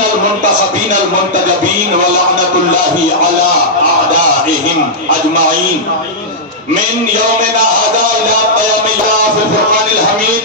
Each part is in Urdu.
المتقین المنتخبین المنتجبین ولعنۃ اللہ علی اعدائہم اجمعین من یومنا ھذا الی قیام الساعۃ فی الفرقان الحمید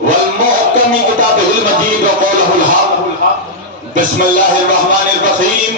والمحکم کتابہ المجید وقولہ الحق بسم اللہ الرحمن الرحیم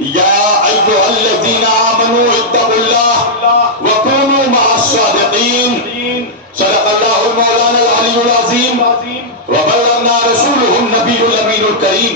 یا ایھا الذین آمنوا اتقوا اللہ وکونوا مع الصادقین صدق اللہ مولانا العلی العظیم وبلغنا رسوله النبی الامین الکریم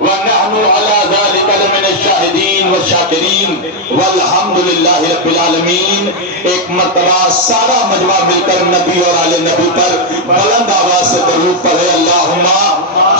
ونحن على ذلك لمن الشاہدین والشاکرین والحمد للہ رب العالمین۔ ایک مرتبہ سارا مجمع مل کر نبی اور آل نبی پر بلند آواز سے درود پڑھے، اللہم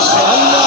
صلی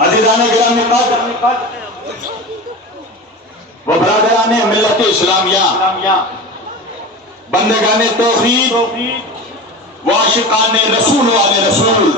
عزیزان گرامی قدر و برادران ملت اسلامیہ، بندگان توحید و عاشقان رسول و آل رسول،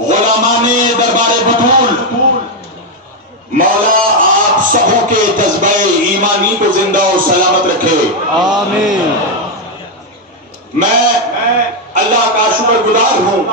غلامان دربار بطول، مولا آپ سبوں کے جذبہ ایمانی کو زندہ و سلامت رکھے، آمین۔ میں اللہ کا شکر گزار ہوں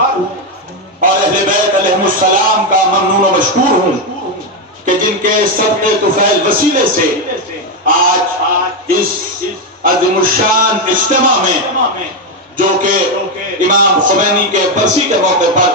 اور اہل بیت علیہ السلام کا ممنون و مشکور ہوں کہ جن کے صدقے طفیل وسیلے سے آج اس عظیم الشان اجتماع میں جو کہ امام خمینی کے برسی کے موقع پر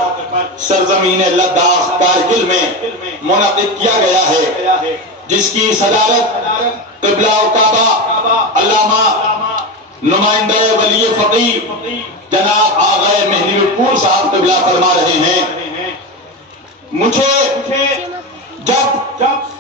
سرزمین لداخ کارگل میں منعقد کیا گیا ہے، جس کی صدارت قبلہ و کعبہ علامہ نمائندہ ولی فقیہ جناب آغائے مہدی پور صاحب قبلہ فرما رہے ہیں۔ مجھے جب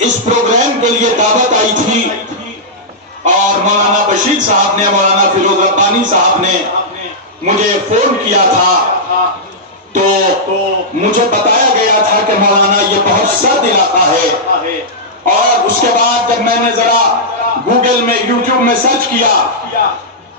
اس پروگرام کے لیے دعوت آئی تھی اور مولانا بشیر صاحب نے، مولانا فیروز ربانی صاحب نے مجھے فون کیا تھا تو مجھے بتایا گیا تھا کہ مولانا یہ بہت سرد علاقہ ہے، اور اس کے بعد جب میں نے ذرا گوگل میں یوٹیوب میں سرچ کیا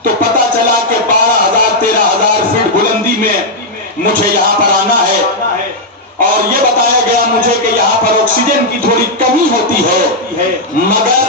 تو پتا چلا کہ 12,000-13,000 فٹ بلندی میں مجھے یہاں پر آنا ہے، اور یہ بتایا گیا مجھے کہ یہاں پر آکسیجن کی تھوڑی کمی ہوتی ہے، مگر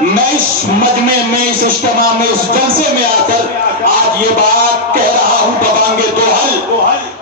میں اس مجمع میں، اس اجتماع میں، اس جلسے میں آ کر آج یہ بات کہہ رہا ہوں ببانگ دوحل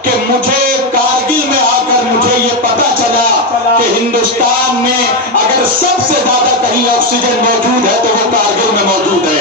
کہ مجھے کارگل میں آ کر مجھے یہ پتا چلا کہ ہندوستان میں اگر سب سے زیادہ کہیں آکسیجن موجود ہے تو وہ کارگل میں موجود ہے،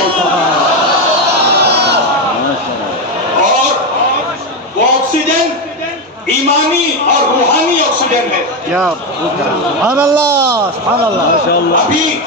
ایمانی اور روحانی آکسیجن ہے۔ سبحان اللہ، سبحان اللہ۔ ابھی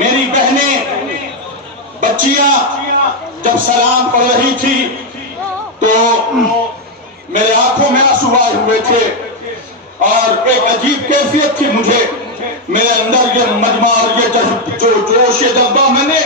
میری بہنیں بچیاں جب سلام پڑھ رہی تھی تو میرے آنکھوں میں آنسو آئے ہوئے تھے اور ایک عجیب کیفیت تھی مجھے، میرے اندر یہ مجمع اور یہ جوش، یہ جذبہ، میں نے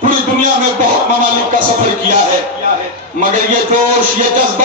پوری دنیا میں بہت ممالک کا سفر کیا ہے، مگر یہ جوش، یہ جذبہ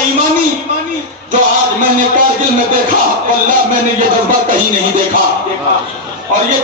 ایمانی جو آج میں نے کارگل میں دیکھا، واللہ میں نے یہ جذبہ کہیں نہیں دیکھا، اور یہ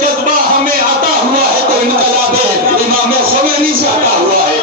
جذبہ ہمیں عطا ہوا ہے تو انقلاب امام خمینی سے عطا ہوا ہے۔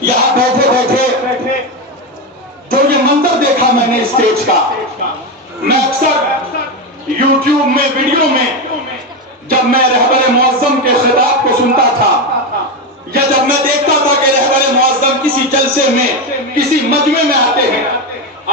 یہاں بیٹھے بیٹھے جو یہ منظر دیکھا میں نے اسٹیج کا، میں اکثر یوٹیوب میں ویڈیو میں جب میں رہبر معظم کے خطاب کو سنتا تھا یا جب میں دیکھتا تھا کہ رہبر معظم کسی جلسے میں، کسی مجمع میں آتے ہیں،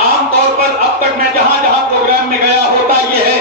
عام طور پر اب تک میں جہاں جہاں پروگرام میں گیا ہوتا یہ ہے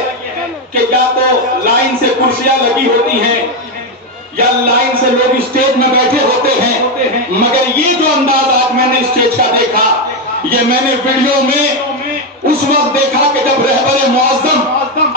کہ یا تو لائن سے کرسیاں لگی ہوتی ہیں یا لائن سے لوگ اسٹیج میں بیٹھے ہوتے ہیں، مگر یہ جو انداز آج میں نے اسٹیج کا دیکھا، یہ میں نے ویڈیو میں اس وقت دیکھا کہ جب رہبر معظم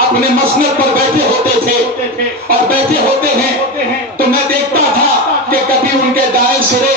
اپنے مسند پر بیٹھے ہوتے تھے اور بیٹھے ہوتے ہیں تو میں دیکھتا تھا کہ کبھی ان کے دائیں سرے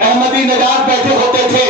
احمدی نژاد بیٹھے ہوتے تھے،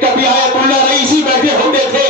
کبھی آیت اللہ رئیسی بیٹھے ہوتے تھے،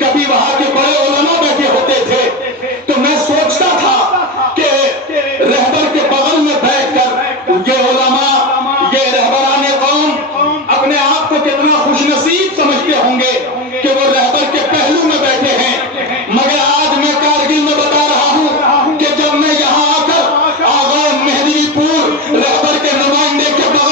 کبھی وہاں کے بڑے علماء بیٹھے ہوتے تھے، تو میں سوچتا تھا کہ رہبر کے بغل میں بیٹھ کر یہ علماء، یہ رہبران قوم اپنے آپ کو کتنا خوش نصیب سمجھتے ہوں گے کہ وہ رہبر کے پہلو میں بیٹھے ہیں، مگر آج میں کارگل میں بتا رہا ہوں کہ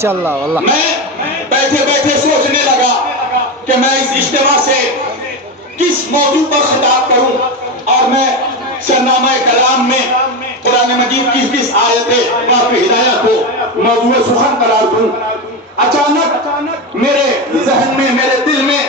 ماشاءاللہ واللہ. میں بیٹھے بیٹھے سوچنے لگا کہ میں اس اجتماع سے کس موضوع پر خطاب کروں، اور میں شرنامہ کلام میں قرآن مجید کی کس آیت واقعی ہدایت کو موضوع سخن قرار دوں۔ اچانک میرے ذہن میں، میرے دل میں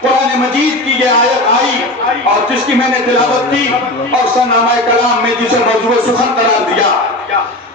قرآن مجید کی یہ آیت آئی، اور جس کی میں نے تلاوت کی اور شرنامہ کلام میں جسے موضوع سخن قرار دیا۔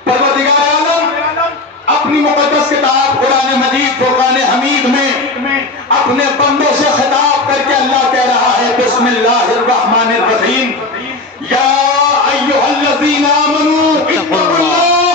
پروردگار عالم اپنی مقدس کتاب قرآن مجید فرقان حمید میں اپنے بندوں سے خطاب کر کے اللہ کہہ رہا ہے، بسم اللہ الرحمن الرحیم، یا ایھا الذین آمنوا اتقوا اللہ،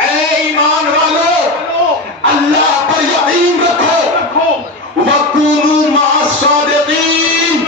اے ایمان والو اللہ پر یقین رکھو، وکونوا مع الصادقین،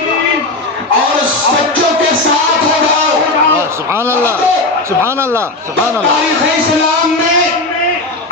اور سچوں کے ساتھ ہو جاؤ۔ سبحان اللہ، سبحان اللہ، سبحان اللہ. تاریخ اسلام میں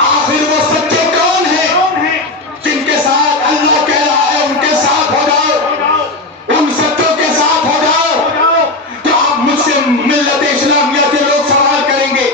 آخر وہ سچے کون ہیں جن کے ساتھ اللہ کہہ رہا ہے ان کے ساتھ ہو جاؤ، ان سچوں کے ساتھ ہو جاؤ؟ تو آپ مجھ سے ملت اسلامیہ کے لوگ سوال کریں گے،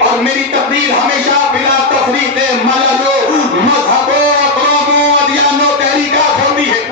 اور میری تقریر ہمیشہ بلا تفریق مللوں، مذہبوں، اقواموں، ادیانوں، تحریکات ہوتی ہے۔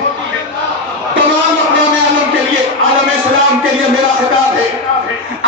تمام اقوام عالم کے لیے، عالم اسلام کے لیے میرا خطاب ہے،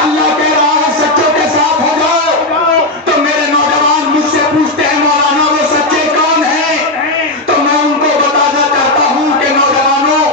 اللہ کہہ رہا ہے سچوں کے ساتھ ہو جاؤ۔ تو میرے نوجوان مجھ سے پوچھتے ہیں مولانا وہ سچے کون ہیں؟ تو میں ان کو بتانا چاہتا ہوں کہ نوجوانوں،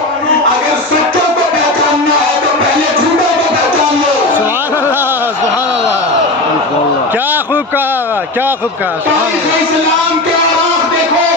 اگر سچوں کو پہچاننا ہے تو پہلے جھوٹوں کو پہچان لو۔ سبحان اللہ، سبحان اللہ. کیا خوب کہا، کیا خوب کہا. سبحان تاریخ اللہ. اسلام کے اوراق دیکھو،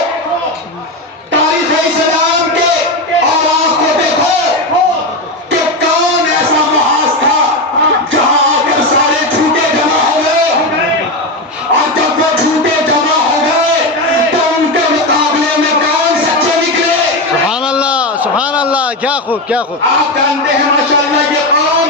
تاریخ اسلام کے اوراق کو دیکھو کہ کون ایسا محاذ تھا جہاں آ کر سارے جھوٹے جمع ہو گئے، اور جب وہ جھوٹے جمع ہو گئے تو ان کے مقابلے میں کون سچے نکلے؟ سبحان اللہ، سبحان اللہ. کیا خوب، کیا خوب. آپ جانتے ہیں ماشاءاللہ یہ قوم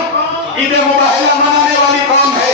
عید مباہلہ منانے والی قوم ہے۔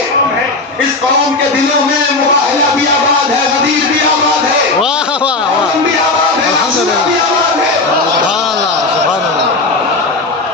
اس قوم کے دلوں میں مباہلہ بھی آباد ہے، غدیر بھی آباد ہے، واہ واہ واہ. بھی آباد ہے، عاشورہ بھی آباد ہے۔ سبحان اللہ، سبحان اللہ.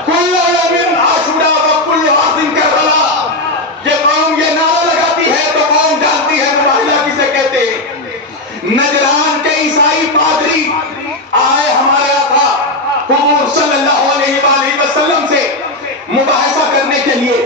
کل یوم عاشورہ و کل عاصم کربلا، یہ قوم یہ نعرہ لگاتی ہے تو قوم جانتی ہے مباہلہ کسے کہتے ہیں۔ نجران کے عیسائی پادری آئے ہمارے آقا حضور صلی اللہ علیہ وآلہ وسلم سے مباحثہ کرنے کے لیے۔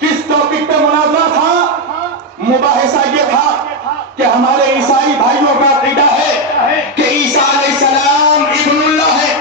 کس ٹاپک پہ مناظرہ تھا؟ مباحثہ یہ تھا کہ ہمارے عیسائی بھائیوں کا عقیدہ ہے کہ عیسیٰ علیہ السلام ابن اللہ ہے،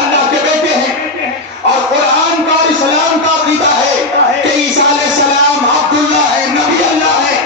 اللہ کے بیٹے ہیں، اور قرآن کا اور اسلام کا عقیدہ ہے کہ عیسیٰ علیہ السلام عبداللہ ہے، نبی اللہ ہے،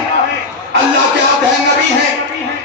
اللہ کے عبد ہیں، نبی ہیں۔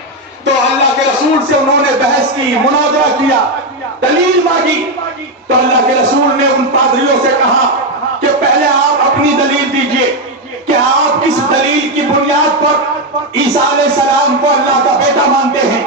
تو اللہ کے رسول سے انہوں نے بحث کی، مناظرہ کیا، دلیل مانگی، تو اللہ کے رسول نے ان پادریوں سے کہا کہ پہلے آپ اپنی دلیل دیجئے کہ آپ کس دلیل کی بنیاد پر عیسیٰ علیہ السلام کو اللہ کا بیٹا مانتے ہیں۔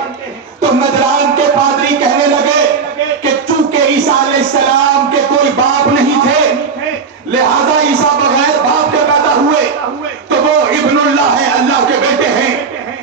تو نجران کے پادری کہنے لگے کہ چونکہ عیسیٰ علیہ السلام کے کوئی باپ نہیں تھے، لہذا عیسیٰ بغیر باپ کے پیدا ہوئے تو وہ ابن اللہ ہیں، اللہ کے بیٹے ہیں۔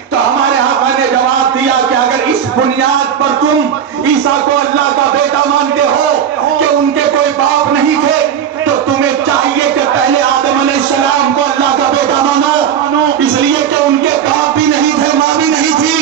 تو ہمارے آقا نے جواب دیا کہ اگر اس بنیاد پر تم عیسیٰ کو اللہ کا بیٹا مانتے ہو کہ ان کے کوئی باپ نہیں تھے، تو تمہیں چاہیے کہ پہلے آدم علیہ السلام کو اللہ کا بیٹا مانو، اس لیے کہ ان کے باپ بھی نہیں تھے، ماں بھی نہیں تھی۔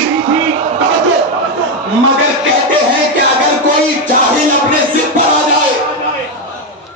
مگر کہتے ہیں کہ اگر کوئی جاہل اپنے ضد پر آ جائے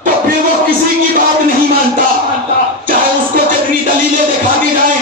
تو پھر وہ کسی کی بات نہیں مانتا، چاہے اس کو جتنی دلیلیں دکھا دی جائیں،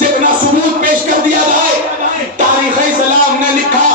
جتنا ثبوت پیش کر دیا جائے۔ تاریخ اسلام نے لکھا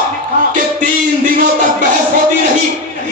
کہ 3 دنوں تک بحث ہوتی رہی،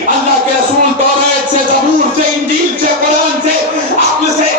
اللہ کے رسول توریت سے، زبور سے، انجیل سے، قرآن سے، عقل سے،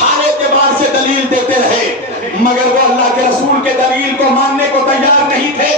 ہر اعتبار سے دلیل دیتے رہے، مگر وہ اللہ کے رسول کے دلیل کو ماننے کو تیار نہیں تھے۔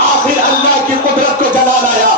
آخر اللہ کی قدرت کو جلال آیا،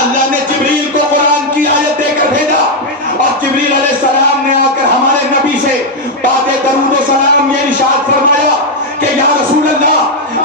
اللہ نے جبریل کو قرآن کی آیت دے کر بھیجا، اور جبریل علیہ السلام نے آ کر ہمارے نبی سے بات درود و سلام یہ ارشاد فرمایا کہ یا رسول اللہ،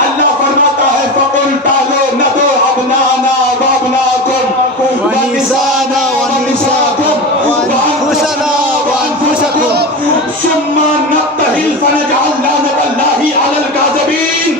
اللہ فرماتا ہے فَقُلْ تَعْلُوا نَدْعُ أَبْنَاءَنَا وَأَبْنَاءَكُمْ وَنِسَاءَنَا وَنِسَاءَكُمْ وأنفسنا وأنفسكم ثُمَّ نَبْتَهِلْ فَنَجْعَلْ لَعْنَتَ اللَّهِ عَلَى الْكَاذِبِينَ۔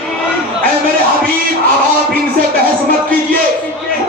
اے میرے حبیب، اب آپ ان سے بحث مت کیجئے،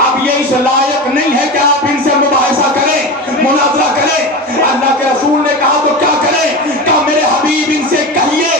اب یہ اس لائق نہیں ہے کہ آپ ان سے مباحثہ کریں، مناظرہ کریں۔ اللہ کے رسول نے کہا تو کیا کریں؟ کہ میرے حبیب ان سے کہیے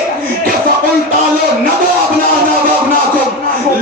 کہ فَقُلْ تَعْلُوا نَدْعُ أَبْنَاءَنَا وَأَبْنَاءَكُمْ،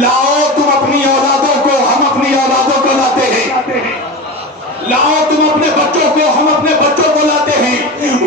لاؤ تم اپنے بچوں کو، ہم اپنے بچوں کو لاتے ہیں،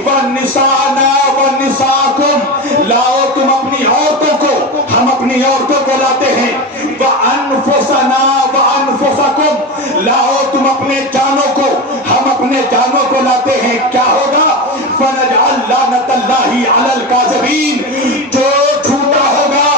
وَالنِّسَاءَنَا وَالنِّسَاءَكُمْ، لاؤ تم اپنی عورتوں کو، ہم اپنی عورتوں کو لاتے ہیں، وَأَنفُسَنَا وَأَنفُسَكُمْ، لاؤ تم اپنے جانوں کو، ہم اپنے جانوں کو لاتے ہیں، کیا ہوگا؟ فَنَجْعَلْ لَعْنَةَ اللَّهِ عَلَى الْكَاذِبِينَ، جو جھوٹا ہوگا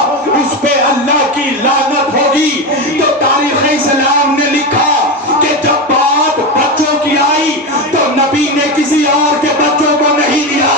اس پہ اللہ کی لعنت ہوگی۔ تو تاریخ اسلام نے لکھا کہ جب بات بچوں کی آئی تو نبی نے کسی اور کے بچوں کو نہیں دیا،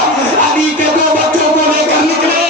علی کے دو بچوں کو لے کر نکلے۔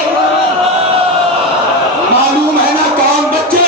معلوم ہے نا کون بچے؟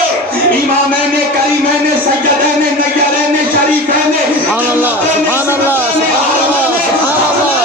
امامین کریمین سیدین نیرین شریفین سبحان اللہ سبحان اللہ سبحان اللہ سبحان اللہ،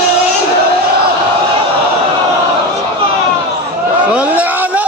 صلی علی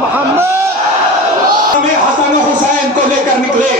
محمد۔ حسن و حسین کو لے کر نکلے۔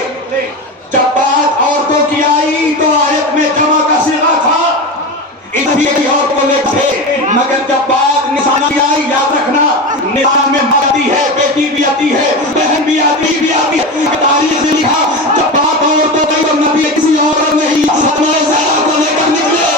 جب بات عورتوں کی آئی تو آیت میں جمع کا صیغہ تھا، ادھر بھی عورت کو لے تھے، مگر جب بات نساء کی آئی، یاد رکھنا نساء میں ماں آتی ہے، بیٹی بھی آتی ہے، بہن بھی آتی ہے۔ تاریخ سے لکھا جب بات عورتوں کی تو نبی کسی عورت نہیں فاطمہ زہرا کو لے کر نکلے،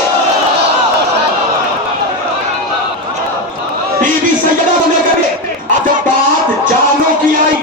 بی بی سیدہ کو لے کر نکلے۔ اب جب بات جانوں کی آئی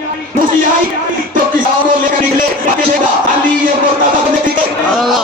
تو کسی اور کو لے کر نکلے، علی مرتضیٰ کو لے کر نکلے۔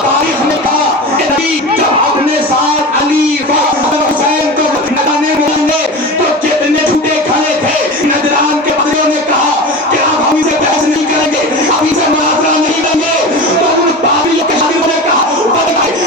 تاریخ نے کہا کہ نبی جب اپنے ساتھ علی فاطمہ حسین کو نجانے ملنے تو جتنے جھوٹے کھڑے تھے نجران کے بدریوں نے کہا کہ اب ہم اسے بحث نہیں کریں گے، اب اسے مناظرہ نہیں دیں گے۔ تو ان بابیوں کے شاگردوں نے کہا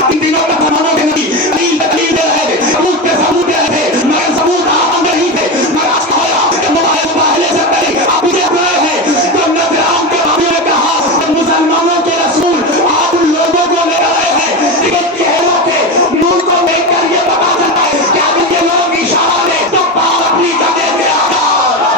ان دنوں میں زمانوں کے نبی دلیل دے رہے تھے، ثبوت پہ ثبوت دے رہے تھے، مگر ثبوت آم نہیں تھے، مگر آج کہا کہ مباہلے سے پہلے اب اسے اپنائے ہیں۔ تو نجران کے بابیوں نے کہا کہ مسلمانوں کے رسول آپ ان لوگوں کو لے رہے ہیں لیکن چہروں کے نور کو دیکھ کر یہ پتا چلتا ہے کہ اگر یہ لوگ اشارہ دیں تو پاؤں اپنی جگہ پہ آ جائے۔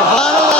سبحان اللہ۔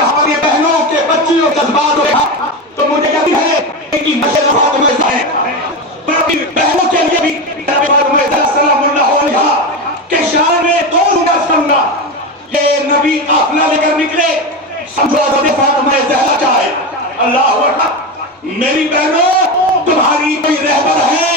ہماری بہنوں کے بچیوں جذبات ہو رہا تو مجھے کہتی ہے کہ مشہور فاطمہ زہرا ہے، اپنی بہنوں کے لیے بھی فاطمہ زہرا سلام اللہ علیہا کے شان میں کون کا سننا، یہ نبی قافلہ لے کر نکلے، سمجھو حضرت فاطمہ زہرا چاہے۔ اللہ اکبر، میری بہنوں تمہاری کوئی رہبر ہے،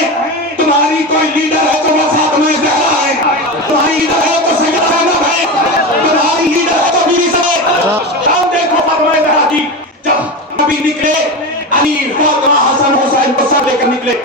تمہاری کوئی لیڈر ہے تو وہ فاطمہ زہرا ہے، تمہاری لیڈر ہے تو سیدہ زینب ہے، تمہاری لیڈر ہے تو بیوی زینب۔ ہم دیکھو فاطمہ زہرا کی جب نبی نکلے، علی فاطمہ حسن حسین کو ساتھ لے کر نکلے،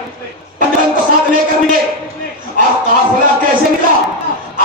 پنجرن کو ساتھ لے کر نکلے، اور قافلہ کیسے نکلا؟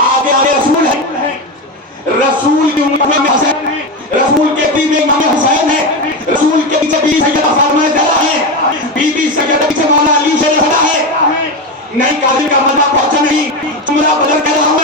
آگے آگے رسول ہے، رسول کی امت میں حسین، رسول کے دین میں امام حسین ہے، رسول کے پیچھے بی سیدہ فاطمہ زہرا ہے، بی بی سیدہ پیچھے مولا علی شریف ہے۔ نہیں قاضی کا مزہ پہنچا نہیں، جملہ بدل کر رہا ہوں،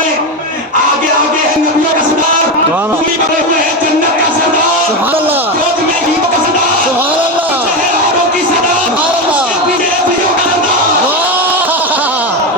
آگے آگے ہے نبیوں کا سردار، پوری بنے ہوئے ہے جنت کا سردار، سبحان اللہ گود میں ہیروں کا سردار، سبحان اللہ چہروں کی سردار، سبحان اللہ، اس کے پیچھے ہیروں کا سردار۔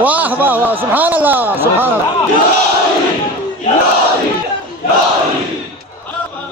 واہ واہ واہ، سبحان اللہ سبحان اللہ،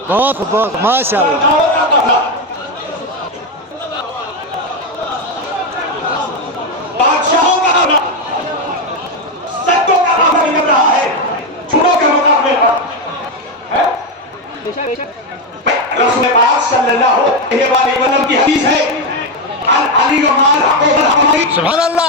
بہت بہت ماشاء اللہ۔ بادشاہوں کا قافلہ، سدوں کا قافلہ نکل رہا ہے، جھوٹوں کے مقابلے پر۔ رسول پاک صلی اللہ علیہ وسلم کی حدیث ہے، علی و مال حق و برحمائی، سبحان اللہ،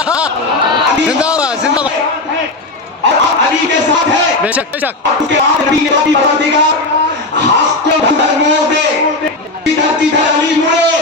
زندہ باد زندہ باد، اور علی کے ساتھ ہے، بے شک بے شک، اس کے بعد نبی نے بھی بتا دے گا حق کو بندر موڑ دے، جدھر جدھر علی مڑے،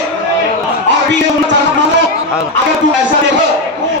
اور بھی مسلمانوں اگر تم ایسا دیکھو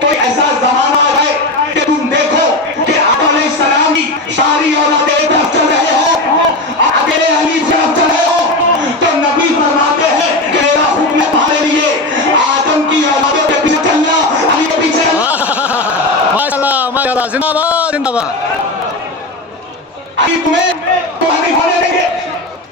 کوئی ایسا زمانہ آ جائے کہ تم دیکھو کہ آدم علیہ السلام کی ساری اولاد ایک طرف چل رہے ہو اور اکیلے علی طرف چل رہے ہو تو نبی فرماتے ہیں کہ میرا حکم ہے تمہارے لیے آدم کی اولادوں کے پیچھے چلنا، علی کے پیچھے ماشاء اللہ زندہ باد زندہ باد، علی تمہیں تمہاری ہونے دیں گے۔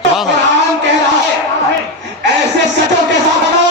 تو قرآن کہہ رہا ہے ایسے سچوں کے ساتھ بنو۔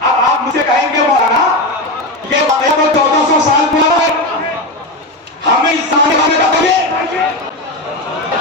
اب آپ مجھے کہیں گے مولانا یہ واقعہ تو 1400 سال پرانا ہے، ہمیں اس زمانے والے کا کریے،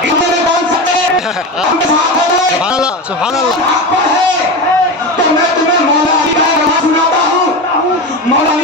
انہوں نے مان سکتے ہیں ہم کے ساتھ ہو گئے، سبحان اللہ سبحان اللہ، حق پر ہے۔ تو میں تمہیں مولا علی کا نماز سناتا ہوں، مولا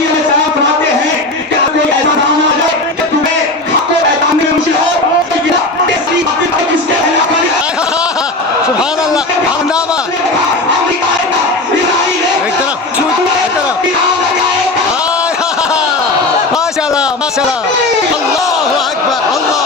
ماشاءاللہ اللہ اکبر اللہ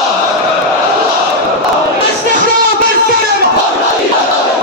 استخراج السلم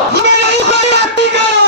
ہمیں نہیں خیراتی کرو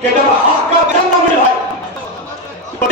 کہ جب حق کا جنم مل ہے تو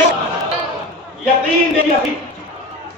یقین نہیں ابھی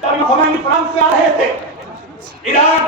تب ہمیں فرانس سے آ رہے تھے ایران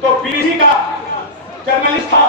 تو بیوی کا جرنلسٹ تھا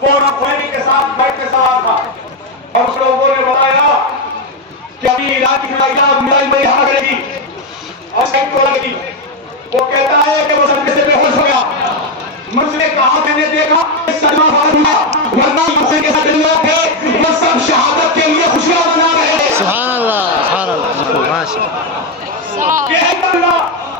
فورن فیری کے ساتھ بیٹھ کے ساتھ تھا اور اس لوگوں نے بتایا کہ ابھی ایران کی لڑائی میں یہاں کرے گی اور سائٹ کو لگے گی وہ کہتا ہے کہ وہ سب سے بے ہوش ہو گیا مجھ نے کہا میں نے دیکھا سلمہ فارغ ہوا ورنہ مسئلے کے ساتھ لوگ تھے وہ سب شہادت کے لیے خوشیاں منا رہے ہیں سبحان اللہ ماشاء اللہ یہ ہے اللہ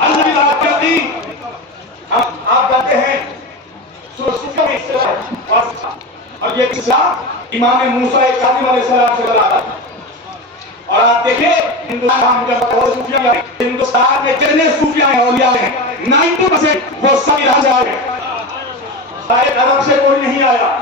اللہ کی کرتی آپ جانتے ہیں سورہ میں اصطلاح اور یہ اصطلاح امام موسیٰ کاظم علیہ السلام سے بلا تھا اور آپ دیکھیں ہندوستان میں جتنے صوفیاء ہیں اولیاء ہیں 90% وہ سب یہاں سے آئے سارے عرب سے کوئی نہیں آیا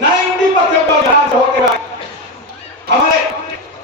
90% تو یہاں سے ہوتے رہے ہمارے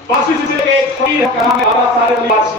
واسی سلسلے کے ایک فقیر کا نام ہے بابا سارے علی واسی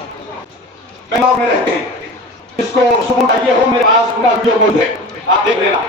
بنگلور میں رہتے ہیں جس کو صبح یہ ہو میرے پاس ان کا ویڈیو موجود ہے آپ دیکھ لینا